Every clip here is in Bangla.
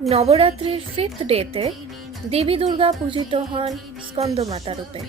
নবরাত্রির 5th ডেতে দেবী দুর্গা পূজিত হন স্কন্দমাতা রূপে।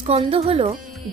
স্কন্দ হল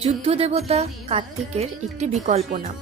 যুদ্ধ দেবতা কার্তিকের একটি বিকল্প নাম।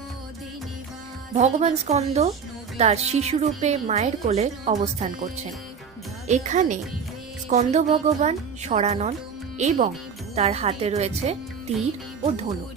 ভগবান স্কন্দ তার শিশুরূপে মায়ের কোলে অবস্থান করছেন। এখানে স্কন্দ ভগবান সরানন এবং তার হাতে রয়েছে তীর ও ধনুক।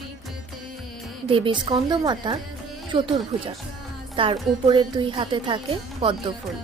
দেবী স্কন্দমাতা চতুর্ভুজা, তার উপরের 2 হাতে থাকে পদ্মফুল।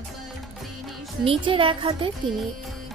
নিচের 1 হাতে তিনি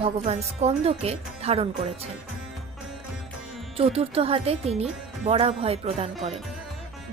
ভগবান স্কন্দকে ধারণ করেছেন। চতুর্থ হাতে তিনি বরাভয় প্রদান করেন।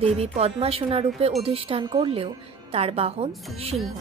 দেবী পদ্মাসনা রূপে অধিষ্ঠান করলেও তার বাহন সিংহ।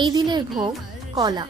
এই দিনের ভোগ কলা।